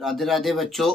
राधे राधे बच्चों।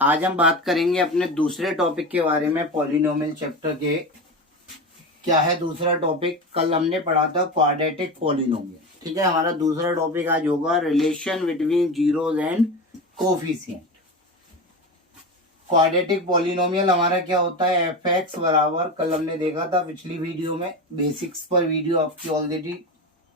आज हम बात करेंगे अपने दूसरे टॉपिक के बारे में, पॉलिनोमियल चैप्टर के। क्या है दूसरा टॉपिक? कल हमने पढ़ा था क्वाड्रेटिक पॉलिनोमियल। ठीक है, हमारा दूसरा टॉपिक आज होगा relation between zeros and coefficient. Quadratic polynomial हमारा क्या होता है? एफ एक्स बराबर, कल हमने देखा था पिछली वीडियो में, बेसिक्स पर वीडियो आपकी ऑलरेडी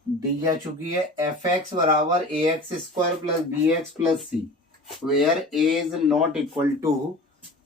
दी जा चुकी है। एफ एक्स बराबर A X square plus B X plus C, where A is not equal to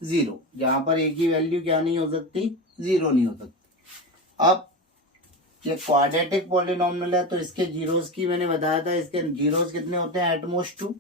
zero, जहां पर ए की वैल्यू क्या नहीं हो सकती? जीरो नहीं हो सकती। अब ये क्वाड्रेटिक पॉलिनोमियल है तो इसके जीरोस की मैंने बताया था, इसके जीरोस कितने होते हैं? At most two.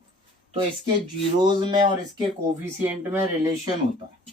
तो इसके जीरोस में और इसके कोफिशिएंट में रिलेशन होता है।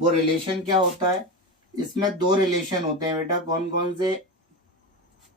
वो रिलेशन क्या होता है? इसमें दो रिलेशन होते हैं बेटा। कौन कौन से?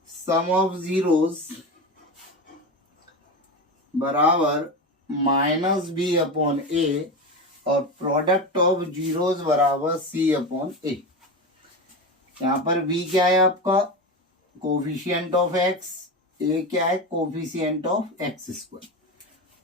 सम ऑफ जीरोस बराबर माइनस बी अपॉन ए और प्रोडक्ट ऑफ जीरोस बराबर सी अपॉन ए। यहाँ पर बी क्या है आपका? Coefficient of x. ए क्या है? Coefficient of x square.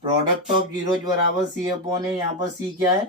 Product of zeros बराबर सी अपॉन ए। यहाँ पर सी क्या है?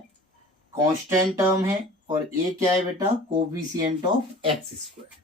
कांस्टेंट टर्म है और ए क्या है बेटा? Coefficient of x square.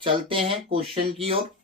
चलते हैं क्वेश्चन की ओर।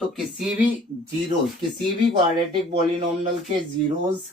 तो किसी भी क्वाड्रेटिक पॉलिनोमियल के जीरोस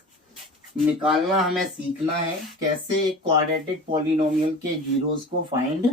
निकालना हमें सीखना है। कैसे एक क्वाड्रेटिक पॉलिनोमियल के जीरोस को फाइंड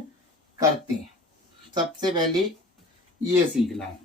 करते हैं, सबसे पहले ये सीखना है।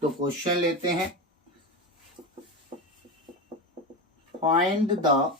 तो क्वेश्चन लेते हैं। Find the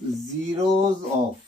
zeros of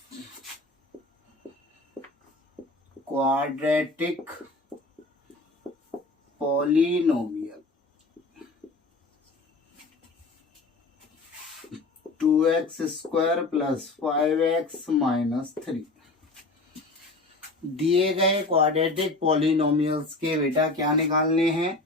quadratic polynomial 2x square plus 5x minus 3। दिए गए क्वाड्रेटिक पॉलिनोमियल्स के बेटा क्या निकालने हैं?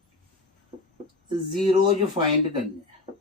जीरोज फाइंड करने हैं।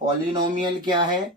पॉलिनोमियल क्या है?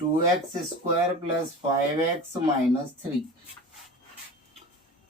2x square plus 5x minus 3।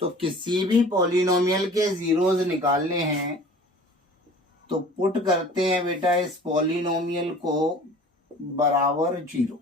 तो किसी भी पॉलिनोमियल के जीरोज निकालने हैं तो पुट करते हैं बेटा इस पॉलिनोमियल को बराबर जीरो।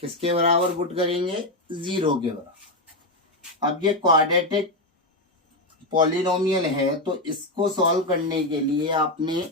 किसके बराबर पुट करेंगे? जीरो के बराबर। अब ये क्वाड्रेटिक पॉलिनोमियल है तो इसको सॉल्व करने के लिए आपने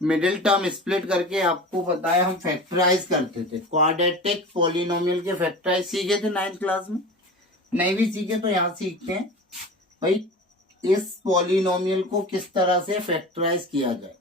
मिडिल टर्म स्प्लिट करके, आपको पता है हम फैक्टराइज करते थे। क्वाड्रेटिक पॉलिनोमियल के फैक्टराइज सीखे थे 9th क्लास में। नहीं भी सीखे तो यहाँ सीखते हैं भाई इस पॉलिनोमियल को किस तरह से फैक्टराइज किया जाए।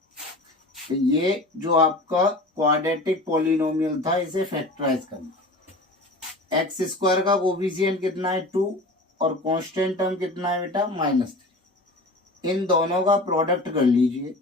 तो ये जो आपका क्वाड्रेटिक पॉलिनोमियल था, इसे फैक्टराइज करना। एक्स स्क्वायर का कोफिशिएंट कितना है? 2 और कांस्टेंट टर्म कितना है बेटा? -3। इन दोनों का प्रोडक्ट कर लीजिए।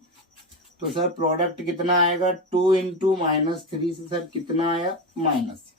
तो सर प्रोडक्ट कितना आएगा? 2 इंटू -3 से सर कितना आया? माइनस।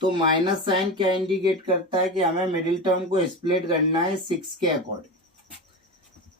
तो माइनस साइन क्या इंडिकेट करता है? कि हमें मिडिल टर्म को स्प्लिट करना है 6 के अकॉर्डिंग।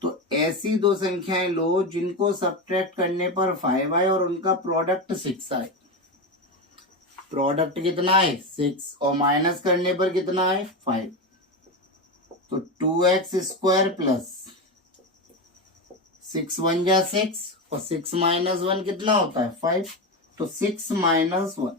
तो ऐसी दो संख्याएं लो जिनको सब्ट्रैक्ट करने पर 5 आए और उनका प्रोडक्ट 6 आए। प्रोडक्ट कितना है? 6 और माइनस करने पर कितना है? 5। तो 2x स्क्वायर प्लस 6 1 जा 6 और 6 माइनस 1 कितना होता है? 5। तो 6 minus 1,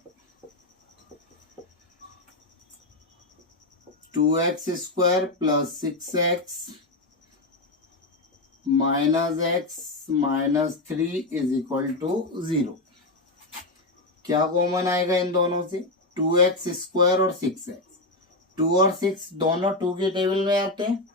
2x square plus 6x minus x minus 3 is equal to 0। क्या कॉमन आएगा इन दोनों से? 2x स्क्वायर और 6x। 2 और 6 दोनों 2 के टेबल में आते हैं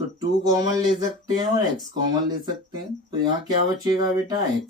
तो 2 कॉमन ले सकते हैं और x कॉमन ले सकते हैं। तो यहाँ क्या बचेगा बेटा? x।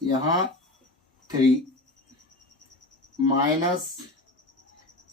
यहाँ 3 माइनस,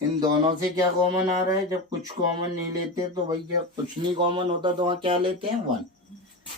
इन दोनों से क्या कॉमन आ रहा है? जब कुछ कॉमन नहीं लेते तो भाई जब कुछ नहीं कॉमन होता तो वहाँ क्या लेते हैं? 1।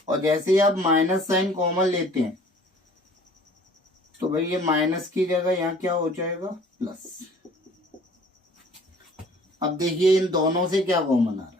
और जैसे ही आप माइनस साइन कॉमन लेते हैं तो भाई ये माइनस की जगह यहाँ क्या हो जाएगा? प्लस। अब देखिए इन दोनों से क्या कॉमन आ रहा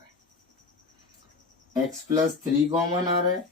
है? x प्लस 3 कॉमन आ रहा है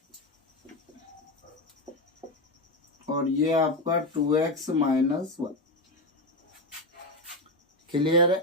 और ये आपका 2x माइनस 1। क्लियर है?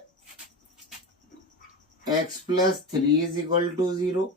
x plus 3 is equal to 0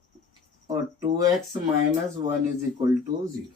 और 2x minus 1 is equal to 0।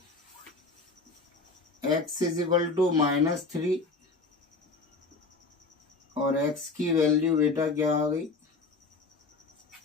x is equal to minus 3 और x की वैल्यू बेटा क्या आ गई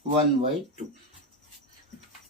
1/2।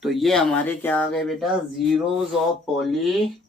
तो ये हमारे क्या आ गए बेटा जीरोज ऑफ पॉली।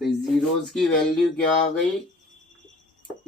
जीरोज की वैल्यू क्या आ गई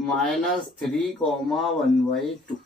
-3, 1/2।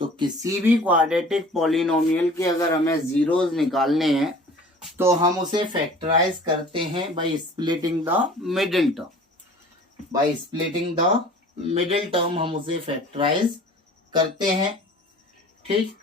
तो किसी भी क्वाड्रेटिक पॉलिनोमियल के अगर हमें जीरोज निकालने हैं तो हम उसे फैक्टराइज करते हैं by splitting the middle term. By splitting the middle term हम उसे फैक्टराइज करते हैं। ठीक,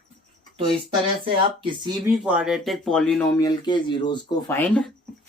तो इस तरह से आप किसी भी क्वाड्रेटिक पॉलिनोमियल के जीरोज को फाइंड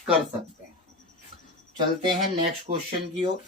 कर सकते हैं। चलते हैं नेक्स्ट क्वेश्चन की ओर।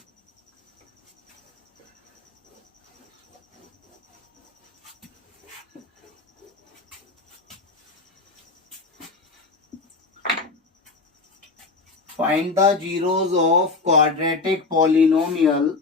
Find the zeros of quadratic polynomial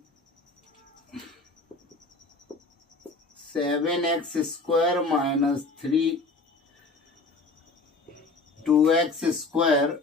7x square minus 3 2x square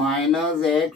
minus x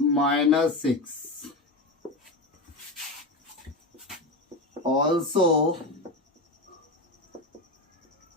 minus 6. Also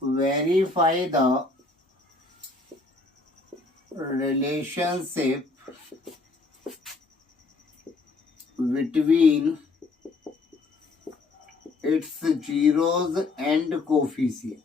verify the relationship between its zeros and coefficient।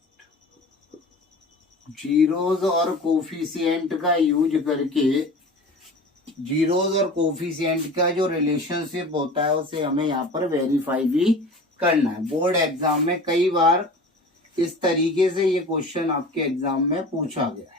Zeros और कोफिशिएंट का यूज करके जीरोज और कोफिशिएंट का जो रिलेशनशिप होता है उसे हमें यहाँ पर वेरीफाई भी करना है। बोर्ड एग्जाम में कई बार इस तरीके से ये क्वेश्चन आपके एग्जाम में पूछा गया है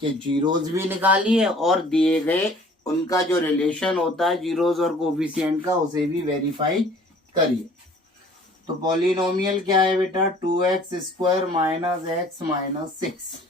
कि जीरोज भी निकालिए और दिए गए उनका जो रिलेशन होता है जीरोज और कोफिशिएंट का उसे भी वेरीफाई करिए। तो पॉलिनोमियल क्या है बेटा 2x square minus x minus 6।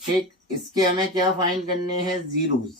ठीक, इसके हमें क्या फाइंड करने हैं जीरोज।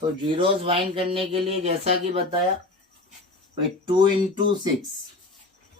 तो जीरोज फाइंड करने के लिए जैसा कि बताया भाई 2 इंटू 6,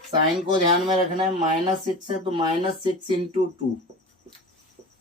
साइन को ध्यान में रखना है, -6 है तो -6 इंटू 2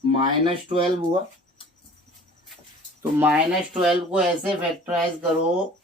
-12 हुआ। तो -12 को ऐसे फैक्टराइज करो,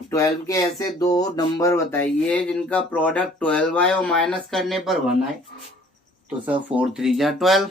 12 के ऐसे दो नंबर बताइए जिनका प्रोडक्ट 12 आए और माइनस करने पर 1 आए। तो सर 4 3 जा 12,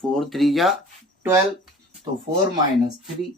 4 3 जा 12, तो 4 - 3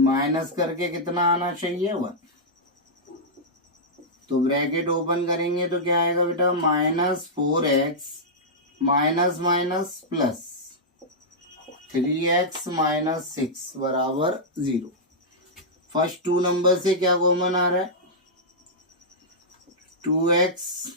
माइनस करके कितना आना चाहिए 1। तो ब्रैकेट ओपन करेंगे तो क्या आएगा बेटा -4x minus minus plus 3x minus 6 बराबर 0। फर्स्ट 2 नंबर से क्या कॉमन आ रहा है 2x,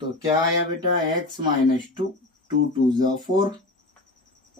तो क्या आया बेटा x माइनस 2, 2 2 जा 4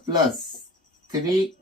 plus 3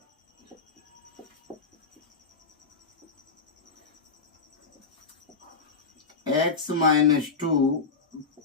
x minus 2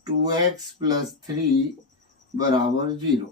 2x plus 3 बराबर 0।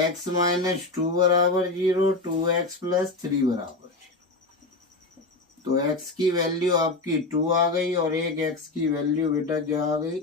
x माइनस 2 बराबर 0, 2x प्लस 3 बराबर 0। तो x की वैल्यू आपकी 2 आ गई और एक x की वैल्यू बेटा क्या आ गई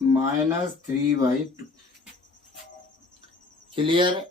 -3/2। क्लियर।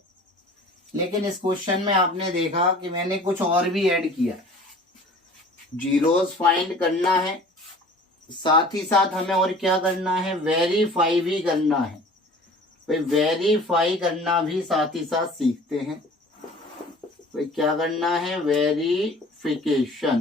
लेकिन इस क्वेश्चन में आपने देखा कि मैंने कुछ और भी ऐड किया है। जीरोज फाइंड करना है, साथ ही साथ हमें और क्या करना है वेरीफाई भी करना है। भाई वेरीफाई करना भी साथ ही साथ सीखते हैं। भाई क्या करना है वेरिफिकेशन।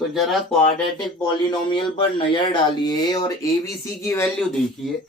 तो जरा क्वाड्रेटिक पॉलिनोमियल पर नजर डालिए और एबीसी की वैल्यू देखिए।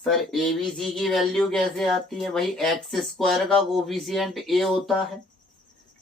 सर एबीसी की वैल्यू कैसे आती है भाई एक्स स्क्वायर का कोफिशिएंट ए होता है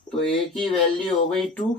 तो ए की वैल्यू हो गई 2।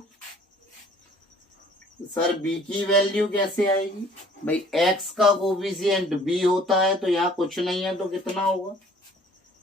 सर बी की वैल्यू कैसे आएगी भाई एक्स का कोफिशिएंट बी होता है तो यहाँ कुछ नहीं है तो कितना होगा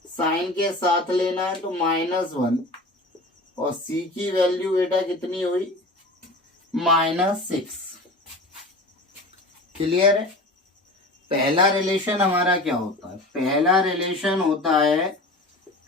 साइन के साथ लेना है तो -1 और सी की वैल्यू बेटा कितनी हुई -6। क्लियर है। पहला रिलेशन हमारा क्या होता है? पहला रिलेशन होता है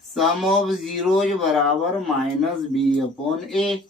सम ऑफ जीरोज बराबर माइनस बी अपॉन ए।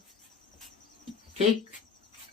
ठीक,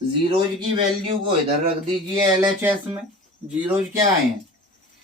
जीरोज की वैल्यू को इधर रख दीजिए एलएचएस में। जीरोज क्या आए हैं?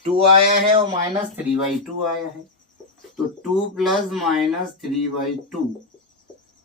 2 आया है और माइनस 3/2 आया है, तो 2 प्लस माइनस 3/2।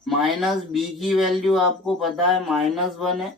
माइनस बी की वैल्यू आपको पता है -1 है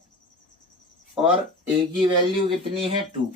और ए की वैल्यू कितनी है? 2।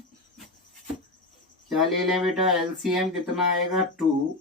क्या ले लें बेटा? एलसीएम कितना आएगा? 2,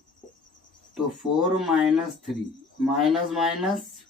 तो 4 माइनस 3, माइनस माइनस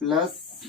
प्लस,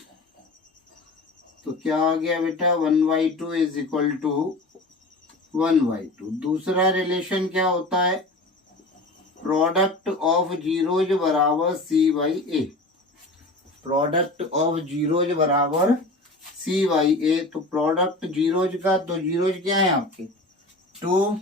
तो क्या आ गया बेटा? 1/2 इज इक्वल टू 1/2। दूसरा रिलेशन क्या होता है? प्रोडक्ट ऑफ जीरोज बराबर C by A. Product of zeros बराबर सी बाई ए, तो प्रोडक्ट जीरोज का, तो जीरोज क्या है आपके? 2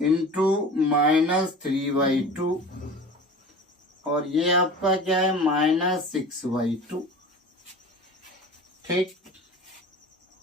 इंटू माइनस 3/2 और ये आपका क्या है? -6/2। ठीक,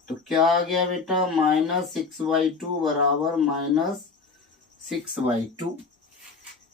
तो क्या आ गया बेटा? -6/2 बराबर -6/2।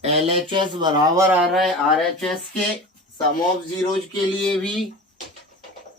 एलएचएस बराबर आ रहा है आरएचएस के सम ऑफ जीरोज के लिए भी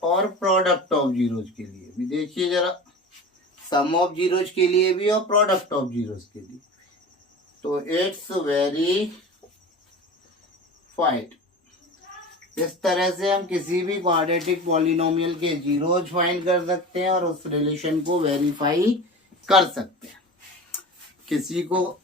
और प्रोडक्ट ऑफ जीरोज के लिए भी। देखिए जरा, सम ऑफ जीरोज के लिए भी और प्रोडक्ट ऑफ जीरोज के लिए, तो इट्स वेरी फाइट। इस तरह से हम किसी भी क्वाड्रेटिक पॉलिनोमियल के जीरोज फाइंड कर सकते हैं और उस रिलेशन को वेरीफाई कर सकते हैं। किसी को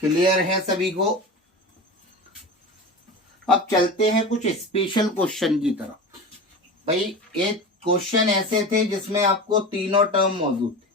क्लियर है? सभी को? अब चलते हैं कुछ स्पेशल क्वेश्चन की तरफ। भाई एक क्वेश्चन ऐसे थे जिसमें आपको तीनों टर्म मौजूद थे,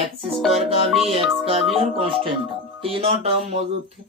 x² का भी, x का भी और कांस्टेंट टर्म, तीनों टर्म मौजूद थे।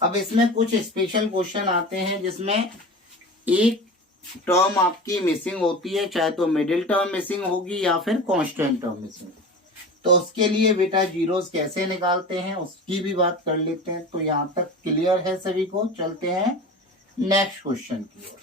अब इसमें कुछ स्पेशल क्वेश्चन आते हैं जिसमें एक टर्म आपकी मिसिंग होती है, चाहे तो मिडिल टर्म मिसिंग होगी या फिर कांस्टेंट टर्म मिसिंग। तो उसके लिए बेटा जीरोस कैसे निकालते हैं उसकी भी बात कर लेते हैं। तो यहाँ तक क्लियर है सभी को? चलते हैं नेक्स्ट क्वेश्चन की ओर।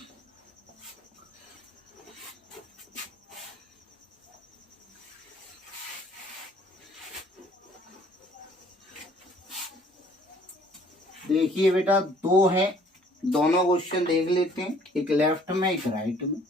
देखिए बेटा, दो हैं, दोनों क्वेश्चन देख लेते हैं, एक लेफ्ट में एक राइट में।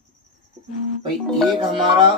भाई एक हमारा,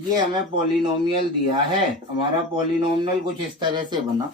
ये हमें पॉलिनोमियल दिया है। हमारा पॉलिनोमियल कुछ इस तरह से बना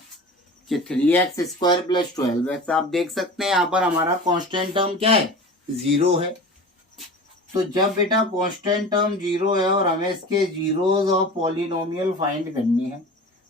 कि 3x² + 12x। आप देख सकते हैं यहाँ पर हमारा कांस्टेंट टर्म क्या है? 0 है। तो जब बेटा कांस्टेंट टर्म 0 है और हमें इसके जीरोज और पॉलिनोमियल फाइंड करनी है,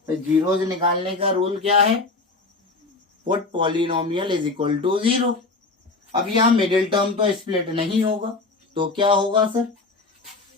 तो जीरोज निकालने का रूल क्या है? Put polynomial is equal to 0। अब यहाँ मिडिल टर्म तो स्प्लिट नहीं होगा, तो क्या होगा सर?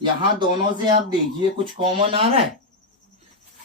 यहाँ दोनों से आप देखिए कुछ कॉमन आ रहा है।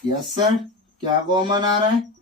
यस सर, क्या कॉमन आ रहा है?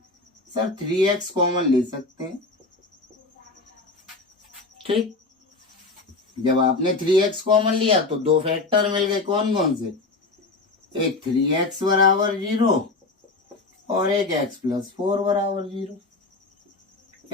सर 3x कॉमन ले सकते हैं। ठीक, जब आपने 3x कॉमन लिया तो दो फैक्टर मिल गए। कौन कौन से? एक 3x बराबर 0 और एक x + 4 बराबर 0।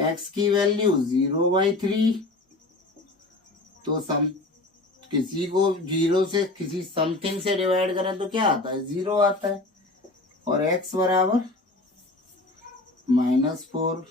x की वैल्यू 0/3, तो किसी को 0 से किसी समथिंग से डिवाइड करें तो क्या आता है? 0 आता है। और x बराबर -4,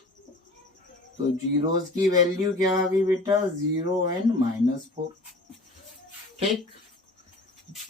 तो जीरोस की वैल्यू क्या आ गई बेटा? 0 और -4। ठीक,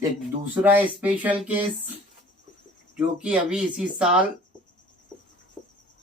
एक दूसरा स्पेशल केस जो कि अभी इसी साल,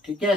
ठीक है,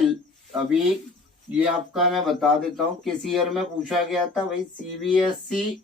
अभी ये आपका मैं बता देता हूँ किस ईयर में पूछा गया था। भाई CBSE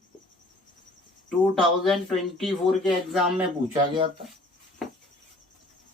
2024 के एग्जाम में पूछा गया था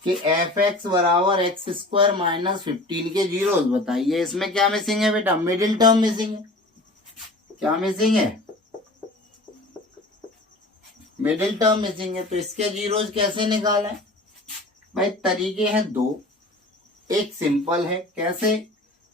कि fx बराबर x² - 15 के जीरोस बताइए। इसमें क्या मिसिंग है बेटा? मिडिल टर्म मिसिंग है। क्या मिसिंग है? मिडिल टर्म मिसिंग है। तो इसके जीरोस कैसे निकालें? भाई तरीके हैं दो। एक सिंपल है, कैसे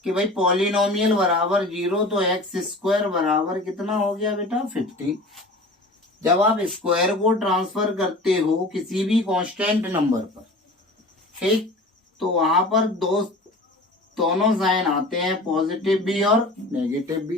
कि भाई पॉलिनोमियल बराबर 0, तो x² बराबर कितना हो गया बेटा? 15। जब आप स्क्वायर को ट्रांसफर करते हो किसी भी कांस्टेंट नंबर पर, ठीक, तो वहां पर दोनों साइन आते हैं, पॉजिटिव भी और नेगेटिव भी,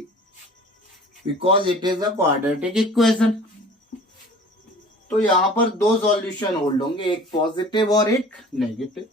because it is a quadratic equation. तो यहाँ पर दो सॉल्यूशन होल्ड होंगे, एक पॉजिटिव और एक नेगेटिव।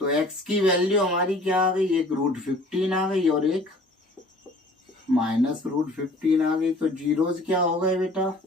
तो x की वैल्यू हमारी क्या आ गई, एक √15 आ गई और एक -√15 आ गई। तो जीरोज क्या हो गए बेटा,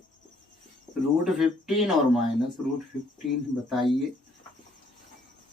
√15 और -√15। बताइए,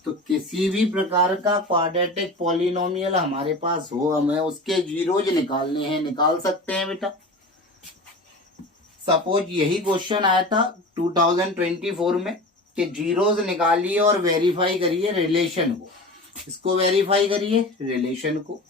तो किसी भी प्रकार का क्वाड्रेटिक पॉलिनोमियल हमारे पास हो, हमें उसके जीरोज निकालने हैं, निकाल सकते हैं बेटा। सपोज यही क्वेश्चन आया था 2024 में कि जीरोज निकालिए और वेरीफाई करिए रिलेशन को। इसको वेरीफाई करिए रिलेशन को।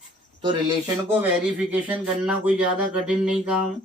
तो रिलेशन को वेरिफिकेशन करना कोई ज्यादा कठिन नहीं काम है।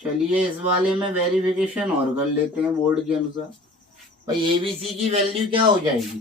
चलिए इस वाले में वेरिफिकेशन और कर लेते हैं बोर्ड के अनुसार। भाई एबीसी की वैल्यू क्या हो जाएगी,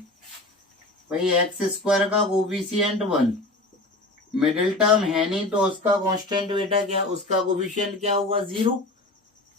भाई x² का कोफिशिएंट 1, मिडिल टर्म है नहीं तो उसका कांस्टेंट बेटा क्या, उसका कोफिशिएंट क्या होगा 0।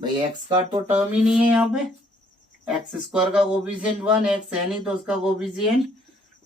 भाई x का तो टर्म ही नहीं है यहाँ पे, x² का कोफिशिएंट 1, x है नहीं तो उसका कोफिशिएंट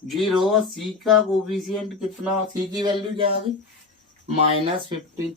0। c का कोफिशिएंट कितना, c की वैल्यू क्या आ गई -15।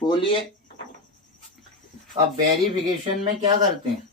बोलिए अब वेरिफिकेशन में क्या करते हैं,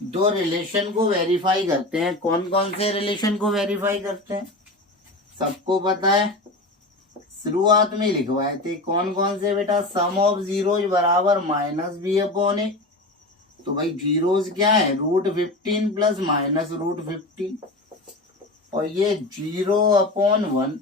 दो रिलेशन को वेरीफाई करते हैं। कौन कौन से रिलेशन को वेरीफाई करते हैं सबको पता है, शुरुआत में लिखवाए थे। कौन कौन से बेटा, सम ऑफ जीरोज बराबर -b/a। तो भाई जीरोज क्या है, √15 प्लस -√15 और ये 0/1।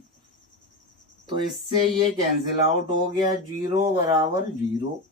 तो इससे ये कैंसिल आउट हो गया, 0 बराबर 0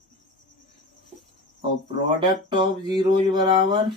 और प्रोडक्ट ऑफ जीरोज बराबर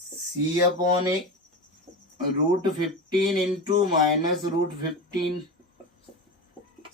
c/a। √15 इंटू -√15,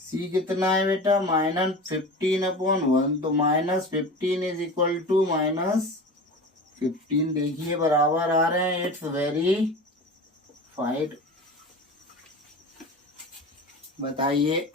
c कितना है बेटा -15/1। तो -15 इज इक्वल टू -15, देखिए बराबर आ रहे हैं, इट्स वेरीफाइड। बताइए,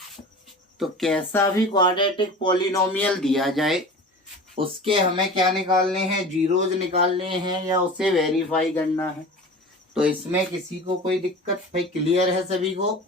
तो कैसा भी क्वाड्रेटिक पॉलिनोमियल दिया जाए उसके हमें क्या निकालने हैं, जीरोज निकालने हैं या उसे वेरीफाई करना है। तो इसमें किसी को कोई दिक्कत, भाई क्लियर है सभी को,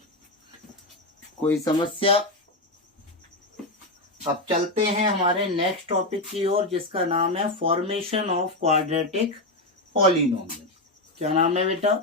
कोई समस्या। अब चलते हैं हमारे नेक्स्ट टॉपिक की ओर, जिसका नाम है फॉर्मेशन ऑफ क्वाड्रेटिक पॉलिनोमियल। क्या नाम है बेटा,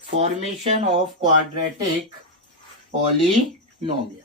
फॉर्मेशन ऑफ क्वाड्रेटिक पॉलिनोमियल।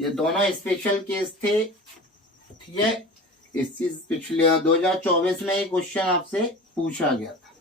ये दोनों स्पेशल केस थे, ठीक है। इस चीज पिछले 2024 में एक क्वेश्चन आपसे पूछा गया था,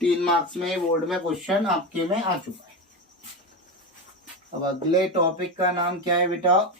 3 मार्क्स में बोर्ड में क्वेश्चन आपके में आ चुका है। अब अगले टॉपिक का नाम क्या है बेटा,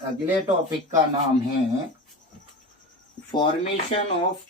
अगले टॉपिक का नाम है फॉर्मेशन ऑफ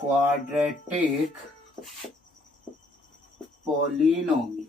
क्वाड्रेटिक पॉलिनोमियल।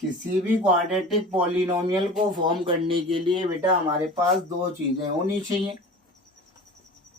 किसी भी क्वाड्रेटिक पॉलिनोमियल को फॉर्म करने के लिए बेटा हमारे पास दो चीजें होनी चाहिए।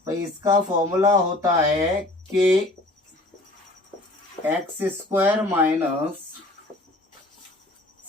भाई इसका फॉर्मूला होता है कि x² minus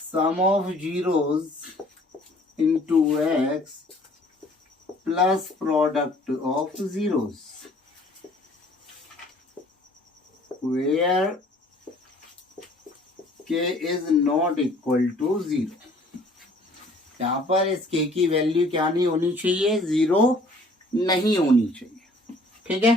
sum of zeros into x plus product of zeros where k is not equal to 0। यहाँ पर इस k की वैल्यू क्या नहीं होनी चाहिए, 0 नहीं होनी चाहिए, ठीक है।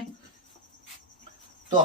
तो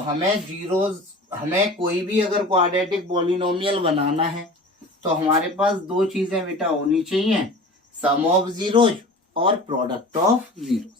हमें कोई भी अगर क्वाड्रेटिक पॉलिनोमियल बनाना है तो हमारे पास दो चीजें बेटा होनी चाहिए, सम ऑफ जीरोज और प्रोडक्ट ऑफ जीरोज।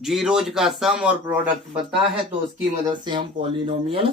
जीरोज का सम और प्रोडक्ट पता है तो उसकी मदद से हम पॉलिनोमियल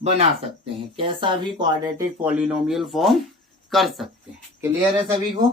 बना सकते हैं, कैसा भी क्वाड्रेटिक पॉलिनोमियल फॉर्म कर सकते हैं। क्लियर है सभी को।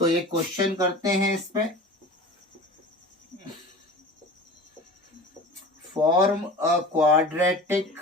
तो ये क्वेश्चन करते हैं इस पे, form a quadratic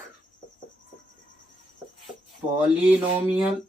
polynomial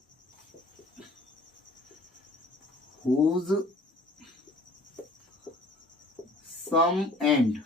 whose sum and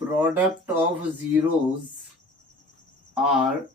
product of zeros are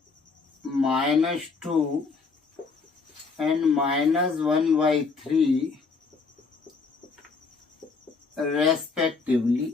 -2 and -1/3 respectively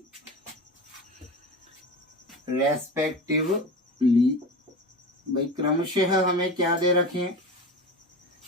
भाई क्रमशः हमें क्या दे रखे हैं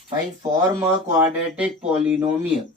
भाई, form a quadratic polynomial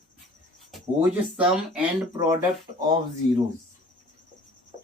whose sum and product of zeros.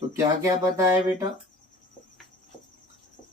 तो क्या क्या पता है बेटा,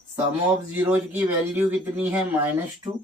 सम ऑफ जीरोज की वैल्यू कितनी है -2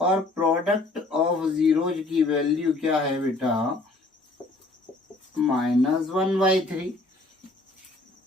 और प्रोडक्ट ऑफ जीरोज की वैल्यू क्या है बेटा -1/3।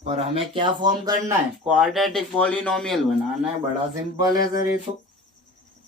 और हमें क्या फॉर्म करना है, क्वाड्रेटिक पॉलिनोमियल बनाना है। बड़ा सिंपल है सर, ये तो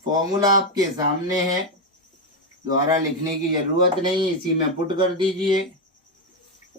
फॉर्मूला आपके सामने है, द्वारा लिखने की जरूरत नहीं, इसी में पुट कर दीजिए।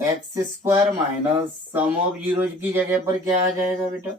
x² minus sum of zeros की जगह पर क्या आ जाएगा बेटा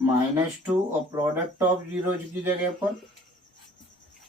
-2 और प्रोडक्ट ऑफ जीरोज की जगह पर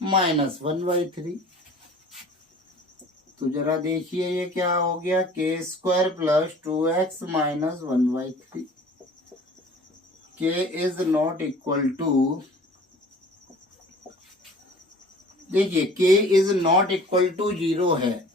-1/3। तो जरा देखिए ये क्या हो गया, k² + 2x - 1/3। k is not equal to, देखिए k is not equal to 0 है,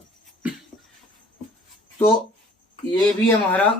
तो ये भी हमारा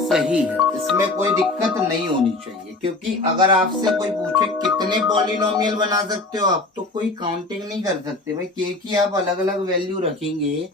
सही है, इसमें कोई दिक्कत नहीं होनी चाहिए। क्योंकि अगर आपसे कोई पूछे कितने पॉलिनोमियल बना सकते हो आप, तो कोई काउंटिंग नहीं कर सकते भाई। के की आप अलग अलग वैल्यू रखेंगे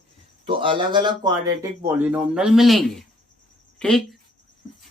तो अलग अलग क्वाड्रेटिक पॉलिनोमियल मिलेंगे, ठीक।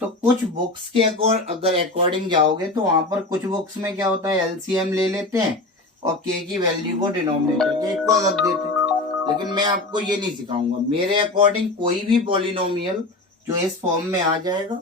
तो कुछ बुक्स के अगर अकॉर्डिंग जाओगे तो वहां पर कुछ बुक्स में क्या होता है, एलसीएम ले लेते हैं और के की वैल्यू को डिनोमिनेटर के इक्वल रख देते हैं। लेकिन मैं आपको ये नहीं सिखाऊंगा, मेरे अकॉर्डिंग कोई भी पॉलिनोमियल जो इस फॉर्म में आ जाएगा,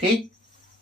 ठीक,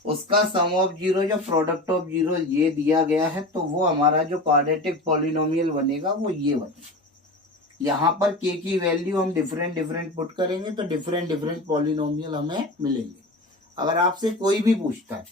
उसका सम ऑफ जीरो या प्रोडक्ट ऑफ जीरो ये दिया गया है, तो वो हमारा जो क्वाड्रेटिक पॉलिनोमियल बनेगा वो ये बनेगा। यहाँ पर के की वैल्यू हम डिफरेंट डिफरेंट पुट करेंगे तो डिफरेंट डिफरेंट पॉलिनोमियल हमें मिलेंगे। अगर आपसे कोई भी पूछता है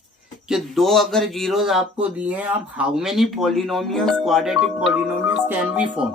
कि 2 अगर जीरोस आपको दिए हैं, आप how many polynomials quadratic polynomials can be form,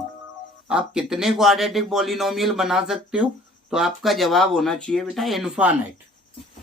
आप कितने क्वाड्रेटिक पॉलिनोमियल बना सकते हो, तो आपका जवाब होना चाहिए बेटा इनफाइनाइट।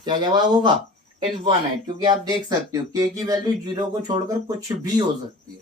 क्या जवाब होगा, इनफाइनाइट। क्योंकि आप देख सकते हो के की वैल्यू 0 को छोड़कर कुछ भी हो सकती है।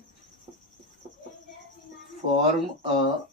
Form a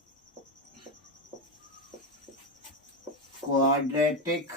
quadratic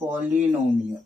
polynomial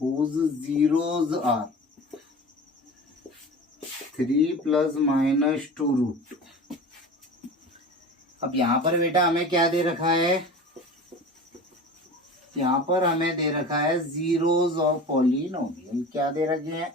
whose zeros are 3 + -2 √2। अब यहाँ पर बेटा हमें क्या दे रखा है, यहाँ पर हमें दे रखा है जीरोस ऑफ पॉलिनोमियल। क्या दे रखे हैं,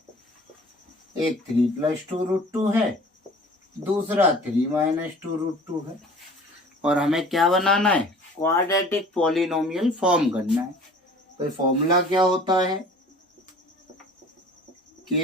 एक 3 + 2 √2 है, दूसरा 3 - 2 √2 है। और हमें क्या बनाना है, क्वाड्रेटिक पॉलिनोमियल फॉर्म करना है। तो फॉर्मूला क्या होता है, k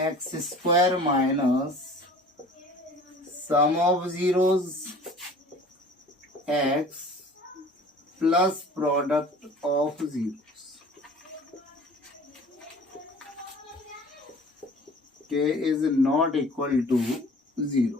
x² minus sum of zeros x plus product of zeros. k is not equal to 0।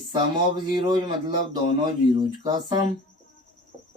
Sum of zeros मतलब दोनों जीरोज का सम,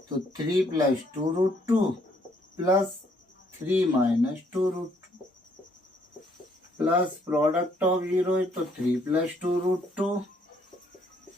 तो 3 + 2 √2 plus 3 - 2 √2 plus product of zeros, तो 3 + 2 √2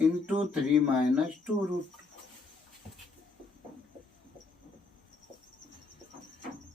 इंटू 3 - 2 √2।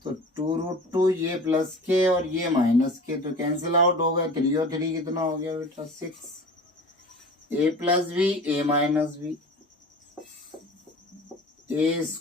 तो 2 √2 ये प्लस के और ये माइनस के, तो कैंसिल आउट हो गया। 3 और 3 कितना हो गया बेटा 6। a + b a - b, a²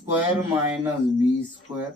- b²,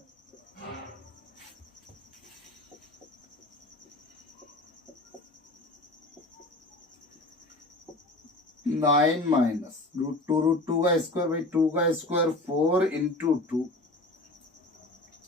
nine minus √2 का स्क्वायर भाई 2 का स्क्वायर 4 × 2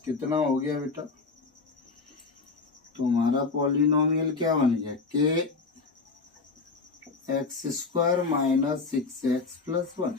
कितना हो गया बेटा, तो हमारा पॉलिनोमियल क्या बन गया, k x² - 6x + 1।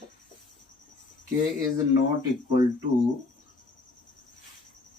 k is not equal to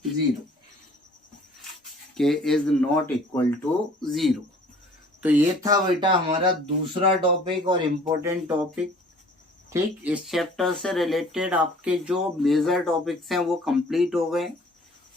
0, k is not equal to 0। तो ये था बेटा हमारा दूसरा टॉपिक और इम्पोर्टेंट टॉपिक, ठीक, इस चैप्टर से रिलेटेड आपके जो मेजर टॉपिक्स हैं वो कंप्लीट हो गए।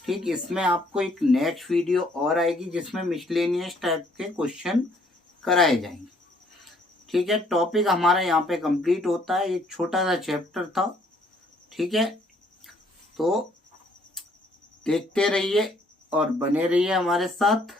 ठीक, इसमें आपको एक नेक्स्ट वीडियो और आएगी जिसमें मिसलेनियस टाइप के क्वेश्चन कराए जाएंगे। ठीक है, टॉपिक हमारा यहाँ पे कंप्लीट होता है, एक छोटा सा चैप्टर था। ठीक है, तो देखते रहिए और बने रहिए हमारे साथ।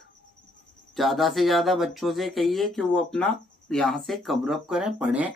ज़्यादा से ज़्यादा बच्चों से कहिए कि वो अपना यहाँ से कवर अप करें, पढ़ें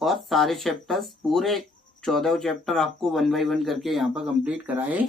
और सारे चैप्टर्स पूरे 14 चैप्टर आपको 1 बाय 1 करके यहाँ पर कंप्लीट कराए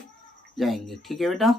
जाएंगे। ठीक है बेटा,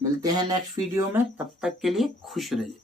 मिलते हैं नेक्स्ट वीडियो में, तब तक के लिए खुश रहिए।